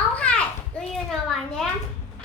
Oh hi, do you know my name?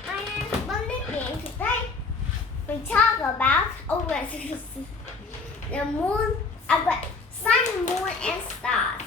My name is Bunny. Today we talk about the moon, about sun, moon, and stars.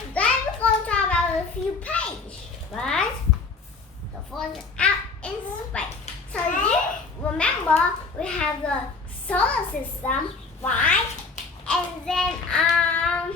Today we're going to talk about a few pages, right? The first out in space. So you remember we have the solar system, right? And then our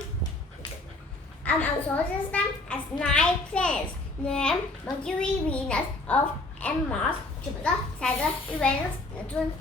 solar system has 9 planets named Mercury, Venus, Earth, and Mars, Jupiter, Saturn, Uranus, Neptune,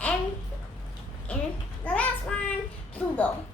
and the last one, Pluto.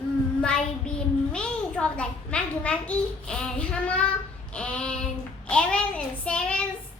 Might be many jobs like Maggie, and Hammer, and Eris, and Ceres.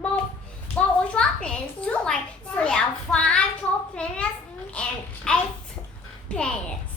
Both are 12 planets too, like, so there are 5 12 planets and 8 planets.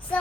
So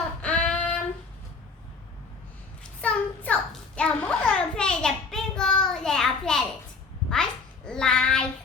there are most of the planets that are bigger than our planet, right? Like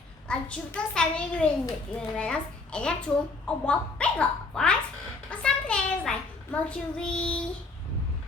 Jupiter, Saturn, Uranus, and Neptune are more bigger, right? But some planets like Mercury,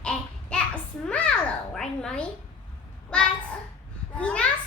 and they are smaller, right, Mommy? But Venus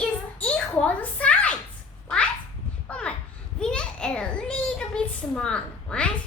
is equal to size, right? But Venus is a little bit smaller, right?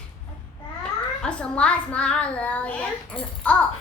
Also much smaller than Earth.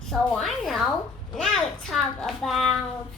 So I know. Now we talk about.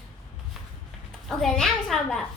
Okay, now we talk about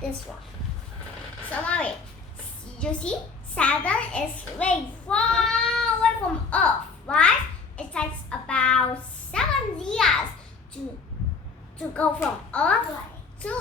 this one. So Mommy, you see, Saturn is very far away from Earth, right? It takes about 7 years to go from Earth to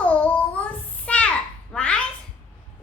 Saturn, right?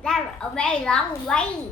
That's a very long way.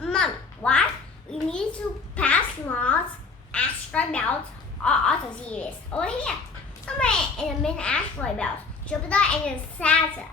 Mom, what? We need to pass Mars, asteroid belt, or other series over here. Somewhere in the main asteroid belt, Jupiter and then Saturn.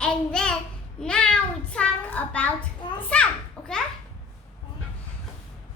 And then now we talk about the sun, okay?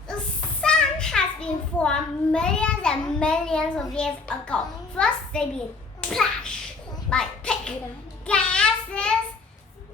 The sun has been formed millions and millions of years ago. First, they been flash, like thick gases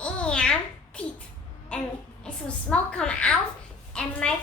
and teeth. And some smoke come out and make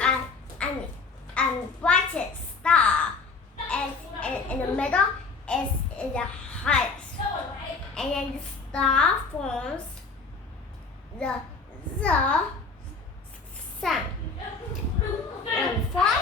a brightest star. And in the middle is the highest. And then the star forms the sun. And force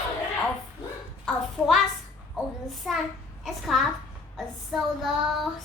of the sun is called a solar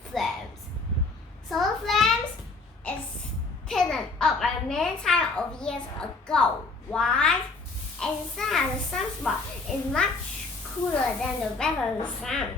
flames. Solar flames is hidden up a many times of years ago, right? And the sun has a sunspot is much cooler than the rest of the sun.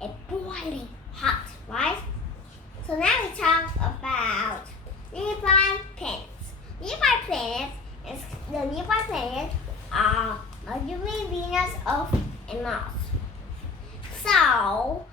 It's boiling hot, right? So now we talk about nearby planets. The nearby planets are Mercury, Venus, Earth, and Mars. So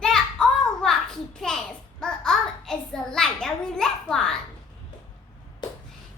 they're all rocky planets, but Earth is the light that we live on.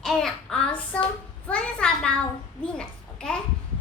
And also, first about Venus, okay?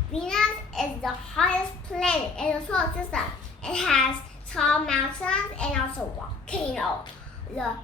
Venus is the highest planet in the solar system. It has tall mountains and also volcanoes. The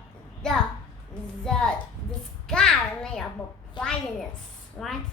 sky is made up of brightness, right?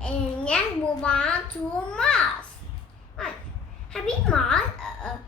And let's move on to Mars. Right. Have you Mars a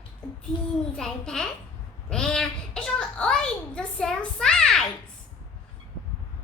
teeny tiny planet? And it's only the same size.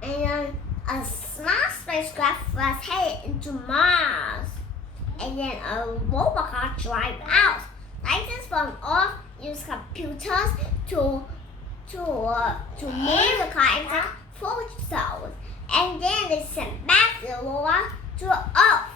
And a small spacecraft was headed into Mars. And then a robot car drive out. Scientists from Earth use computers to move the car and take photos. And then they sent back the robot to Earth,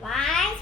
right?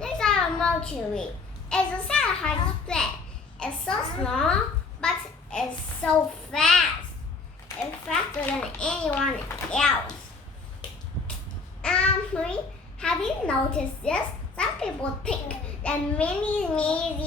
Next are Mercury. It's the second highest planet. It's so small, but it's so fast. It's faster than anyone else. Marie, have you noticed this? Some people think that many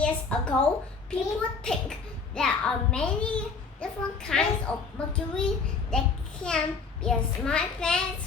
years ago, people think there are many different kinds of Mercury that can be a small planet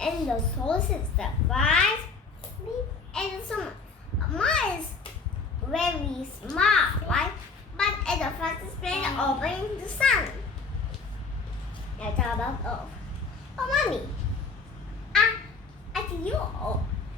in the solar system, right? And some Mars they're orbiting the sun. Let's talk about Earth. Oh, Mommy, I think you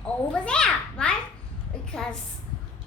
over there, right? Because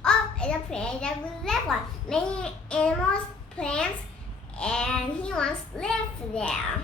Earth is a planet that we live on. Many animals, plants, and humans live there.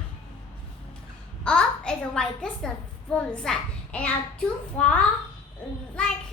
Earth is a right distance from the sun and not too far, like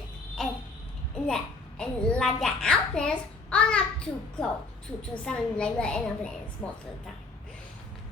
like the outlands are not too close to sun like the airplanes most of the time.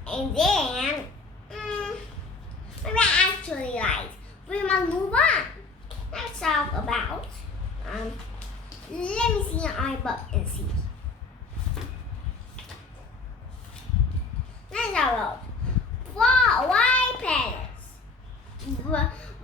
And then maybe actually like we must move on. Let's talk about let me see your eye book and see. Let's talk about white planets.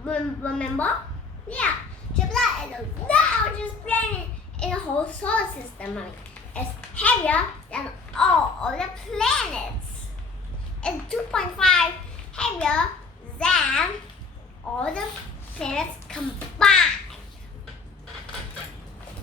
Remember? Yeah, Jupiter is the largest planet in the whole solar system. It's heavier than all of the planets. It's 2.5 heavier than all the planets combined.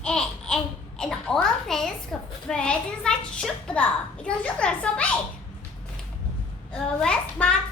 And all the planets compared is like Jupiter because Jupiter is so big. The red spot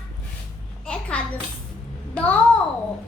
is called the star.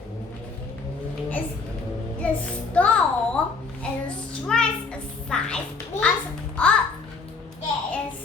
It's the star is twice the size as Earth. It is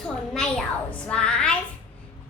tornadoes, right?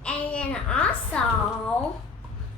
And then also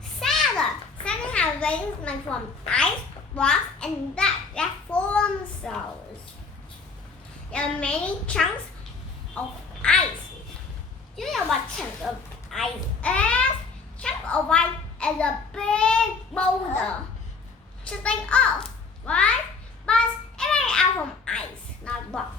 Saturn. Saturn has rings made from ice, rocks, and that form stars. There are many chunks of ice. Do you know what chunk of ice is? Chunk of ice is a big boulder, just like Earth, right? But it's made out from ice, not rock.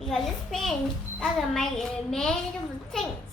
Because this thing doesn't make it many different things.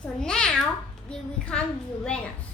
So now we come to Uranus.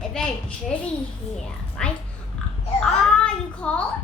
It's very chilly here, right? Are you cold?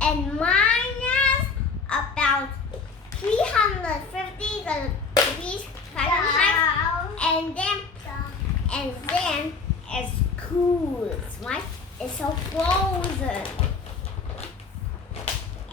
And minus about 350 degrees Fahrenheit, and then it's cool, right? It's so frozen.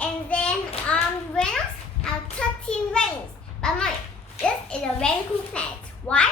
And then Uranus has 13 rings. But mind, this is a very cool planet. Why?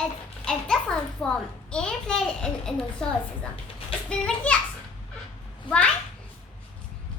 It's different from any planet in the solar system. It's been like this, right?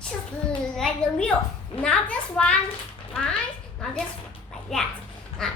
Just like the wheel. Not this one, right? Not this like that. Not.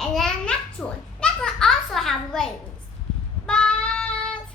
And then Neptune. Neptune also has rings. But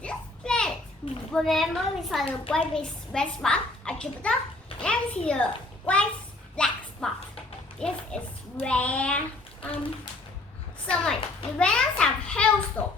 this planet, remember we saw the white red spot at Jupiter? Now we see the white black spot. This is where so much. Uranus have hailstorm.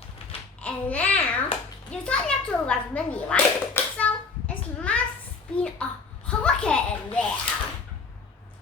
And now you thought Neptune was mini, right? So it must be a hurricane there.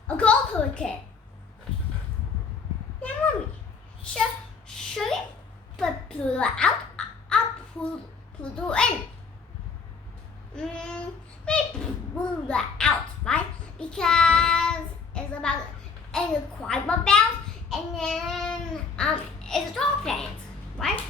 A gold hurricane. Now, Mommy, should we put Pluto out or Pluto in? Maybe Pluto out, right? Because it's about a Kuiper belt, and then it's a dog planet, right?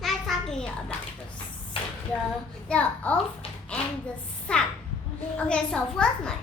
Now talking about the Earth and the Sun. Okay, so first one,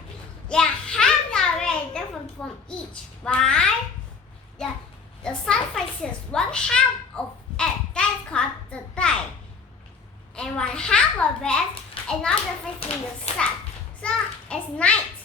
halves are very different from each, right? The Sun faces one half of it, that is called the day, and one half of it another facing the Sun. So it's night.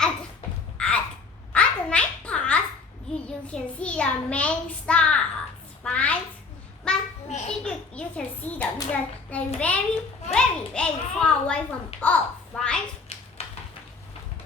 At the night part, you can see the many stars, right? But you can see them because they're very, very, very far away from Earth, right?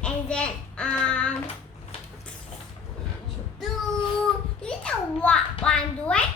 And then do you know what I'm doing?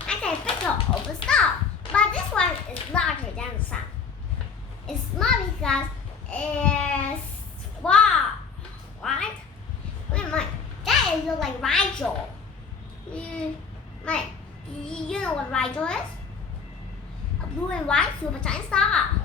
I take a picture of the star, but this one is larger than the Sun. It's not because it's far, right? Wait a minute, that looks like Rigel. You know what Rigel is? A blue and white super giant star.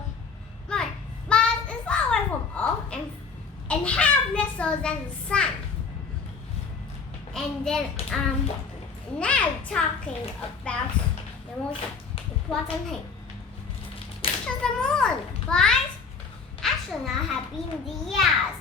Right, but it's far away from Earth and half lesser than the Sun. And then now talking about the most important thing. So the moon, right? Astronauts have been there,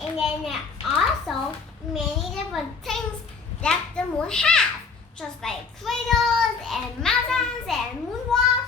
and then there are also many different things that the moon has, just like craters and mountains and moonwalls.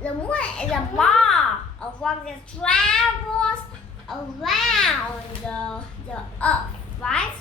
The moon is a ball of rock that travels around the Earth, right?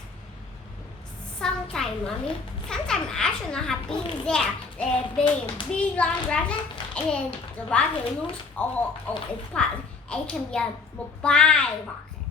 Sometimes astronauts have been there. They've been big long rocket, and then the rocket loses all of its parts. It can be a mobile rocket.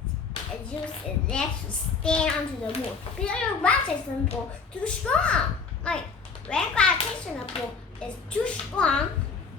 It uses its legs to stand onto the moon. Because the gravitational pull too strong. Like when gravitational pull is too strong,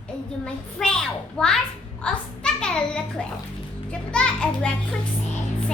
you may fail, right? Or stuck in a liquid. Jupiter is where quicksand.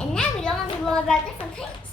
And now we learn to learn about different things.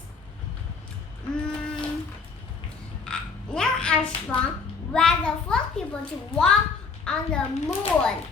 Neil Armstrong was the first people to walk on the moon,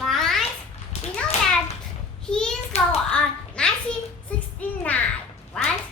right? You know that he's born on 1969, right?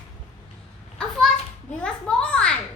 Of course, he was born.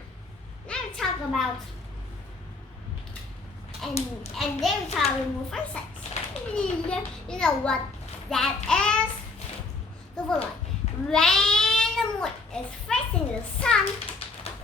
Now we talk about and then we talk about moon physics. You know what that is? The following. When the moon is facing the sun,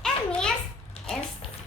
it means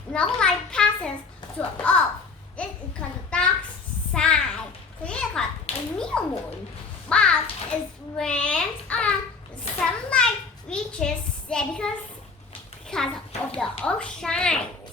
no light passes to Earth. This is called the dark side. So this is called a new moon. But it's when the sunlight reaches there because of the Earth shines.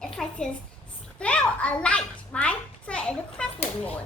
It faces still a light, right? So it's a crescent moon.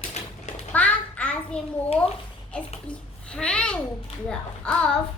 But as we move, it's behind the Earth.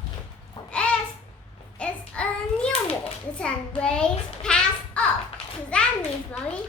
It's a new moon. The sun rays pass up. So that means, Mommy,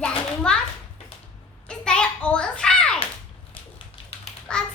that means what? It's there all the time. But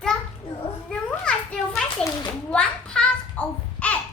the moon is still facing one part of it,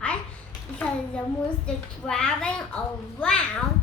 right? Because the moon is still traveling around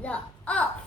the Earth.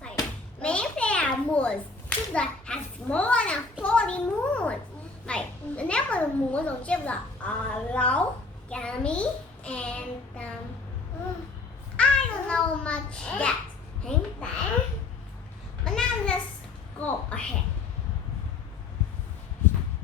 Like, many planet moons. Jupiter has more than 40 moons. Like, the name of the moons of Jupiter are Io, Ganymede, and I don't know much yet. But now let's go ahead.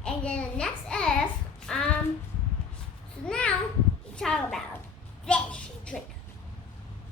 And then the next is so now we talk about this trick.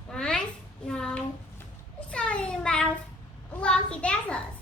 Right? Now we're talking about rocky deserts.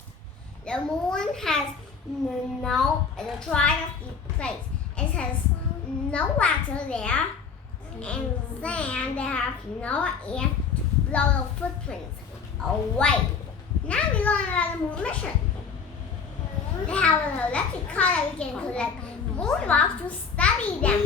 The moon has it's a dry place. It has no water there, and then they have no air to blow the footprints away. Now we learn about the moon mission. They have an electric car that we can collect moon rocks to study them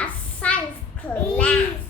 as science class.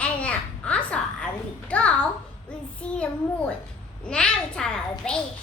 And also as we go, we see the moon. Now we talk about space.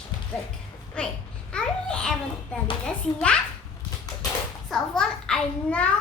Wait, have you ever done this yet? So what I know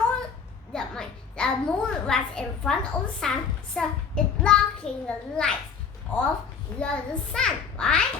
that the moon was in front of the sun, so it's blocking the light of the sun, right?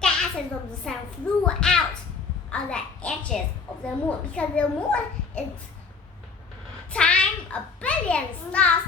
Gases of the sun flew out on the edges of the moon because the moon is time a billion stars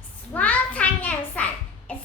smaller time than the sun. It's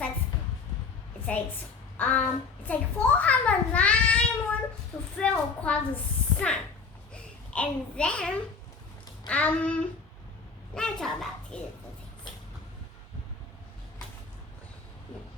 like 409 moons to fill across the sun. And then now we talk about these things.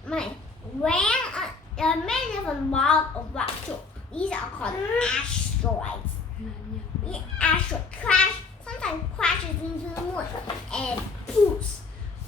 When there are many different balls of rock too. These are called asteroids. The asteroid sometimes crashes into the moon and poofs.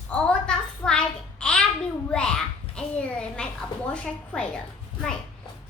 All dust flies everywhere, and they make a bullshit crater.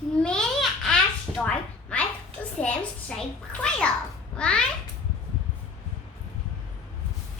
Many asteroids make the same shape crater, right?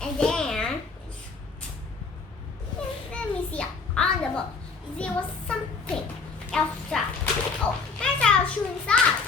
And then let me see on the book. There was something else. Oh, here's our shooting star.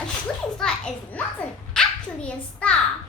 A shooting star is not actually a star.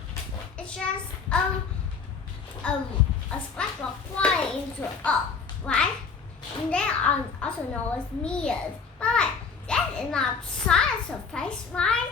It's just a spark flying into Earth, right? And there also known as meteors. But that is not science of space, right?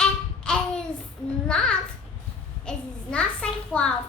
And it is not safe for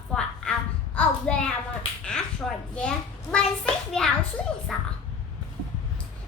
we have an asteroid there, but it's safe we have a shooting star.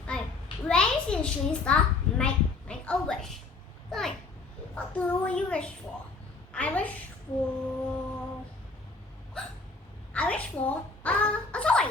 Like when you see a shooting star, make a wish. Like, what do you wish for? I wish for a toy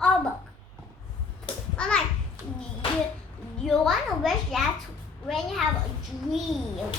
or a book. But like you want to wish that when you have a dream.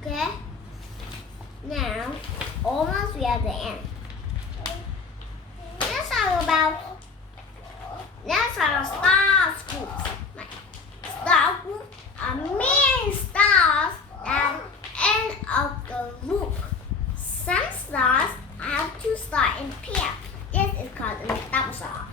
Okay? Now, almost we are at the end. Let's talk about star groups. Like, star groups are many stars at the end of the loop. Some stars have two stars in pair. This is called a double star.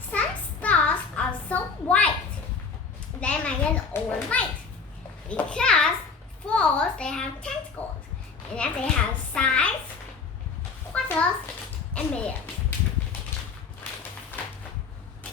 Some stars are so white they might get all white because first they have tentacles and then they have sides, quarters, and millions.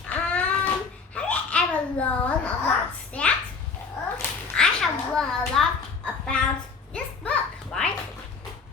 Have you ever learned about that? I have learned a lot about this book, right?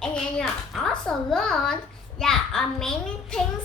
And then you also learned there are many things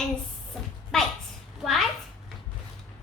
in space, right?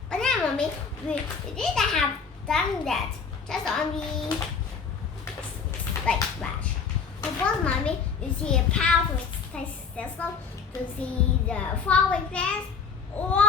But then, Mommy, we didn't have done that just on the space flash. Of course, Mommy, you see a powerful space system to see the faraway planets or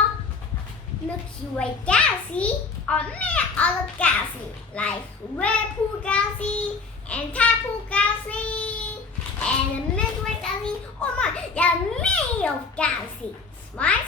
Milky Way galaxy or many other galaxies like Whirlpool Galaxy and Tadpole Galaxy and the Milky Way Galaxy. Oh my, there are many of galaxies, right?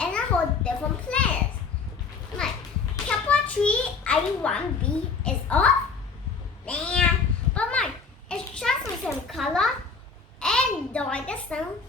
And then for different planets. Like Kepler 381b is off. Damn. But Mike, it's just the same color and the white sun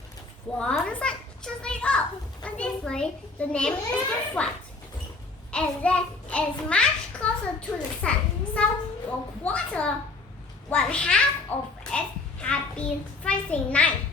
forms just like up. But this way, the name is different. And then it's much closer to the sun. So one half of it have been facing night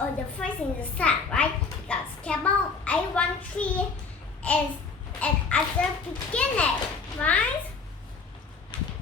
or the facing the sun, right? Because Kepler 813 is at the beginning, right?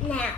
Now,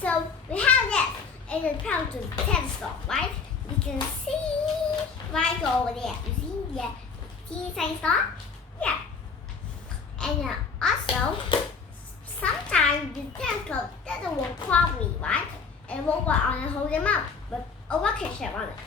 so we have this. It is powered to the telescope, right? You can see right over there. You see the teeny tiny star? Yeah. And also, sometimes the telescope doesn't work properly, right? It won't work on the whole amount, but a rocket ship on it.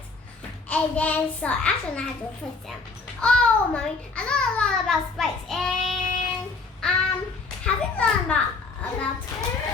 And then, so astronauts have to fix them. Oh, Mommy, I know a lot about space. And, have you learned about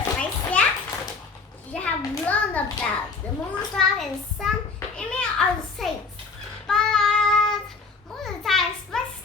space yet? You have learned about the moon, stars, and the sun, and many other things. But most of the time, space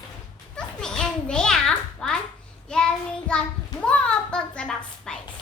doesn't end there, right? Yeah, we got more books about space.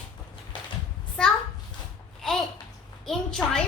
So, enjoy